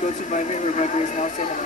go to Viber, where Viber is now cinema.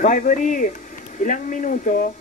Vibery, ilang minuto?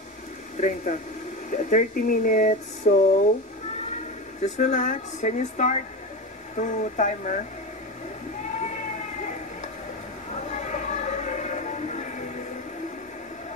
30. 30 minutes, so just relax. Can you start to timer?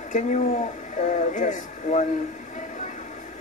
Can you just one?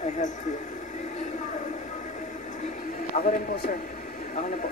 I have to. Ako rin po, sir. Ako na po.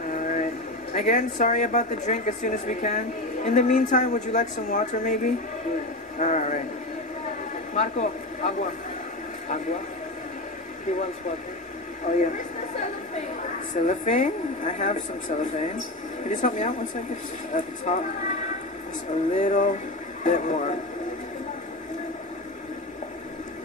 Alright. Again, sorry about the drink as soon as we can. In the meantime, would you like some water maybe? Alright. Marco, agua. Agua? He wants water. Oh yeah. Where's the cellophane? Cellophane? I have some cellophane. Can you just help me out 1 second? At the top. Just a little bit more.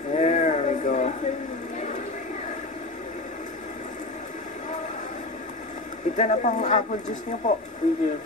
There we go. Ito na pang apple juice niyo po. Thank you.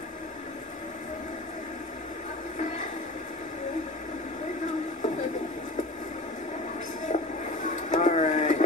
Alright.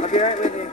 I'll be right with you.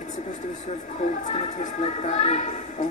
It's supposed to be served cold. It's gonna taste like that. Oh.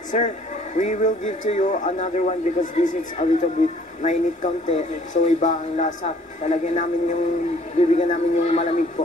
Sir, we will give to you another one because this is a little bit mainit kaunti. So iba ang lasa. Talagyan namin yung, bibigyan namin yung malamig po.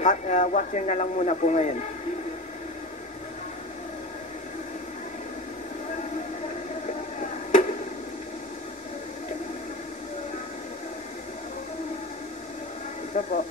At water na lang muna po ngayon. Ito po.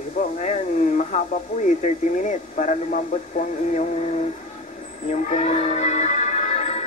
Sige po, ngayon mahaba po 30 minutes para lumambot po ang inyong pong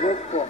milk po.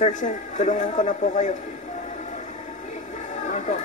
Sir, tulungan ko na po kayo. Ano po?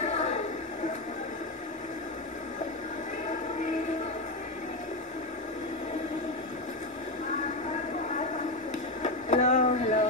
Hello, hello.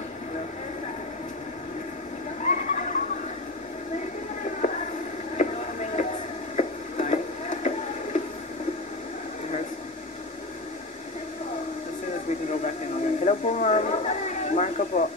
Hello po, ma'am. Marco po.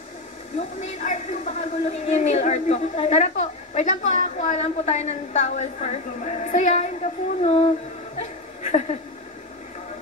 Yung nail art ko, baka guluhin yung nail art ko. Tara po, wait lang po, kuha lang po tayo ng towel first. Sayahin ka po, no?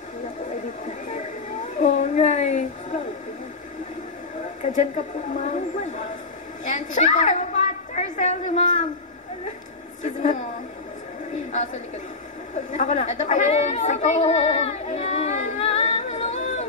Wala po, edit na. Okay. Kadyan ka po, ma'am. Yan, sige po. Herself si ma'am. Excuse mo. Sa likod. Ako na. Ito po. Ito.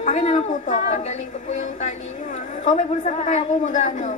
Akin na lang po to. Pagaling ko po yung tali niyo, ha? Kung may bulsa pa kaya ako mag-ano.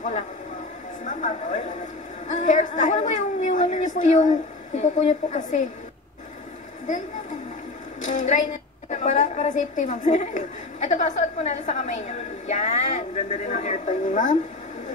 Ako lang. Hairstyle. Ako naman yung ano niyo po, yung kuko niyo po kasi. Dry na. Para safety, ma'am. Safety. Ito pa, suot po natin sa kamay niyo. Yan. Ang ganda rin ang hairstyle ni ma'am.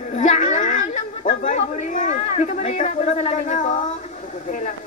Yan! Lambot ang buhok ni ma'am. Hindi ka manirapan sa lamin niyo po. Okay lang.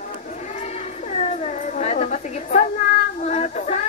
Ito pa, sige po. Salamat sa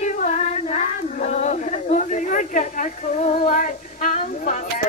iwanan mo. Huwag magkakakuhan ang pasto.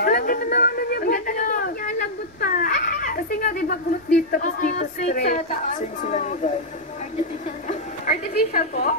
Walang ganda na ano niya. Ang ganda na buhok niya. Lambot pa. Kasi nga, di ba, kulot dito, tapos dito straight. Same sila ni Guy. Artificial po?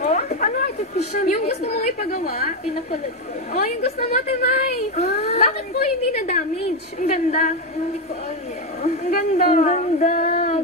Oh? Ano artificial? Yung gusto mong ipagawa, pinakulot ko. Oh, yung gusto mo, Timay! Bakit po hindi na-damage? Ang ganda. Hindi ko alam. Ang ganda. Ang ganda.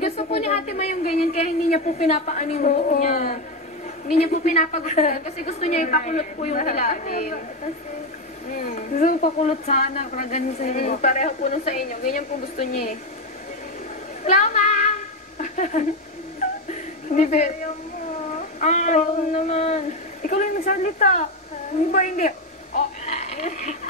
Gusto po ni Ate May yung ganyan, kaya hindi niya po pinapaano yung buhok niya. Hindi niya po pinapagustuhan kasi gusto niya ipakulot po yung ilalim. Gusto mo pakulot sana, para ganyan sa inyo. Pareho po nun sa inyo. Ganyan po gusto niya eh. Hello, ma'am! Hindi ba? Ayaw naman. Ikaw lang nagsalita. Hindi ba hindi? Oh,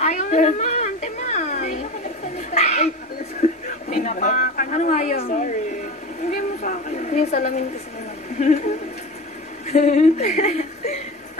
ayaw na naman, Timay. Tinapakan. Ano ayaw? Sorry. Hindi mo sa akin. Hindi yung salamin kasi naman.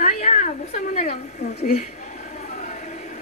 Aya, buksan mo na lang. Oh, sige.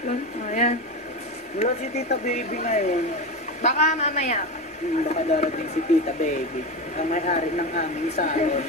Lang. Ayan. Wala si Tita Baby ngayon. Baka mamaya. Baka darating si Tita Baby. Ang may-ari ng aming salon.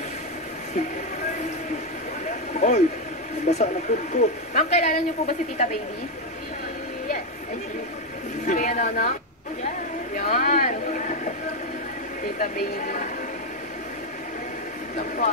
Hoy! Nabasa na food ko. Ma'am, kailangan niyo po ba si Tita Baby? Yes. Kaya na? Yan. Tita Baby. Ito po.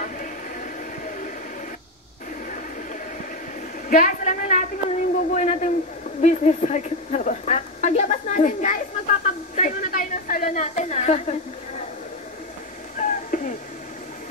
Guys, alam na natin kung ano yung bubuhay natin business target na ba? Paglabas natin, guys, magpapagtayo na tayo ng salon natin, ha?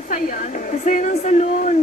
Isa yan. Kasi yun ang salon.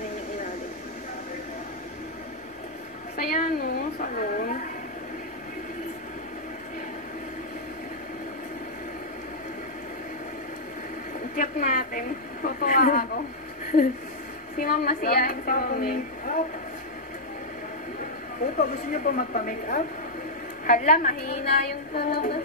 Yan yung ilalim. Isa yan, no? Salon. Check natin. Tutuwa ako. Si Ma'am masiyahin si Mami. Uy, pa gusto niyo po magpa-make up? Hala, mahina yung lalabas.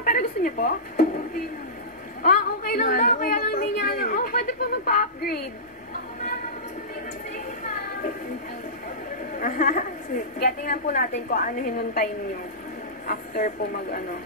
Pero gusto niya po? Okay lang daw. Kaya lang hindi niya alam. Pwede po magpa-upgrade. Kaya tingnan po natin kung ano hinuntayin niyo. After po mag-ano.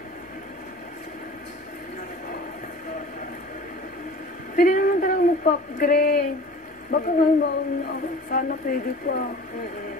Pwede naman talaga magpa-upgrade. Baka ngayon ba na ako? Sana pwede pa.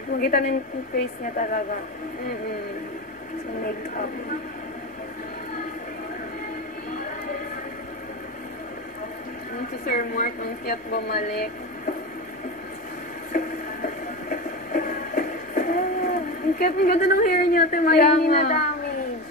Makita na yung face niya talaga. Sa make-up. Si Sir Mort, ang cute bumalik. Ang cute, ang ganda ng hair niya, ate Maya. Hindi na damage.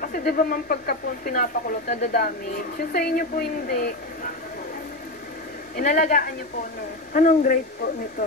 Kasi di ba man pagka po pinapakulot, nadadamage. Yung sa inyo po hindi. Inalagaan niyo po, no? Anong grade po nito?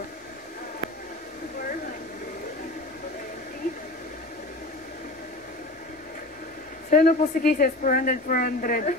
Sino po si Kisses? 400, 400.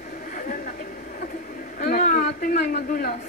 Ate May, madulas.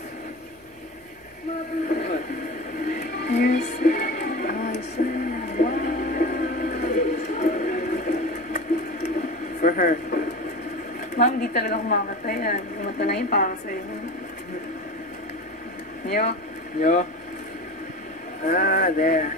Yes. For her. Ma'am, di talaga kumakatay yan. Kumata na yun para sa inyo. Yo. Yo. There.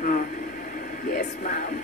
Oh. Yes, ma'am.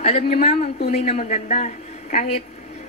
Alam niyo ma'am, ang tunay na maganda. Kahit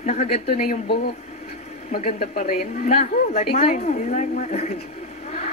nakaganto na yung buhok, maganda pa rin. Na, Like ikaw. mine. You like mine?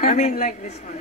I mean, like this one.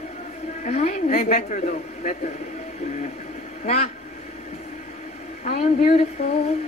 Hey, better though. Better. Na. I am beautiful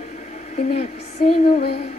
in every single way.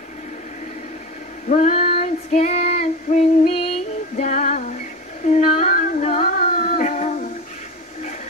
Words can't bring me down. No, no.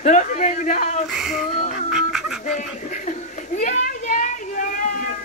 Don't bring me down. Yeah, yeah, yeah.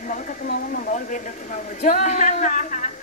Bakit ka tumama, ma'am? Bawal ba yung tumama? Diyan!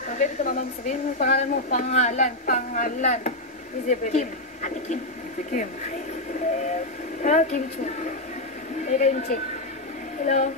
Bakit ka tumama? Sabihin mo pangalan mo. Pangalan. Kim. Ate Kim. Ate Kim. Hello, Kim Chu. Hey, kayo chick. Hello.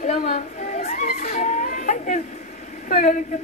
Hello, ma'am. Ay, pagaling ka.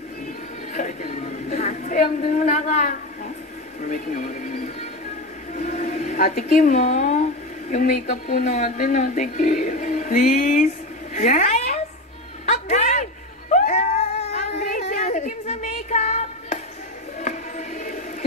Sayang, dun muna ka. We're making a lot of money. Ate Kim, mo. Yung makeup po natin, Ate Kim. Please. Yes? Upgrade! Upgrade si Ate Kim sa makeup!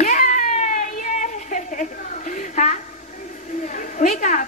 Yay! Yay! Ha? Makeup!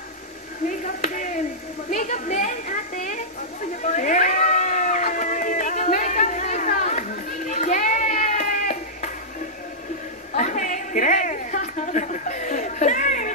Makeup din! Makeup din, ate? Yay! Makeup! Yay! Okay. Correct!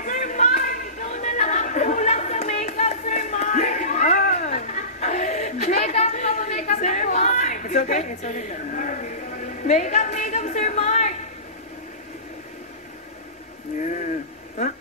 Sir Mark! Ikaw na lang ang kulang sa makeup, Sir Mark! Makeup po, makeup na po. It's okay. It's okay. Makeup, Sir Mark! Yeah. Huh?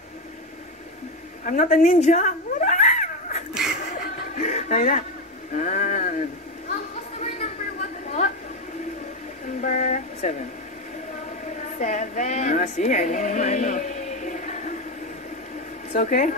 I'm not a ninja. Like that. Customer number what? Number 7. 7. See, I know. It's okay.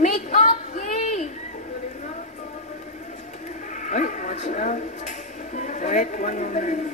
Make up, yay! Wait, watch out. Wait, one moment.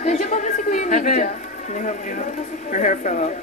Nandiyan pa ba si Kuya Can Ninja? you help me out? Her hair fell out.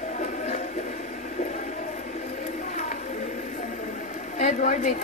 Edward, wait.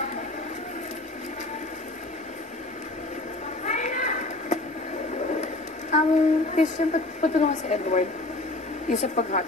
Christian, patulungan si Edward. Yung sa pag-hot.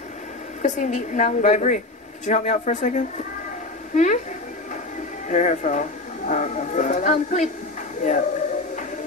Kasi hindi nahulog. Vibree, could you help me out for a second? Hmm? Her hair fell out. Clip. Yeah.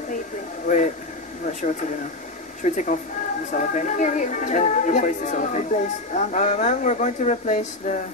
Wait. Wait, I'm not sure what to do now. Should we take off the cellophane Here. and replace the cellophane? Replace ang Ma'am, we're going to replace the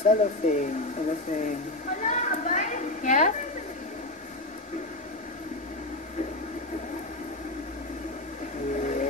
cellophane. cellophane. Yes?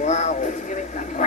Wow. Sige, wait lang. Po?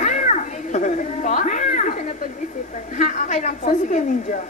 Hindi ko siya napag-isipan. Ha, okay lang po. Saan si Sige. Kuya Ninja?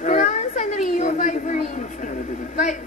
Kailangan Sanrio, Vibery. Vibe.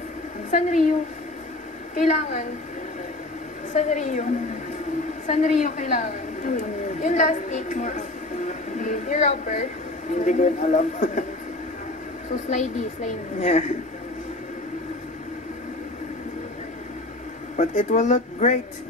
Sanrio. Kailangan. Sanrio kailangan. Yung plastic. Yung rubber. Hindi ko yun alam. So, slidey. Yeah. But it will look great.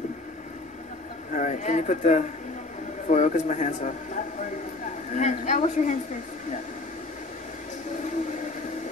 Alright, can you put the foil because my hands are... Wash your hands first. Yeah.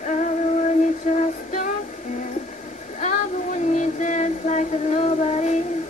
Love when you just don't care. Love when you dance like there's nobody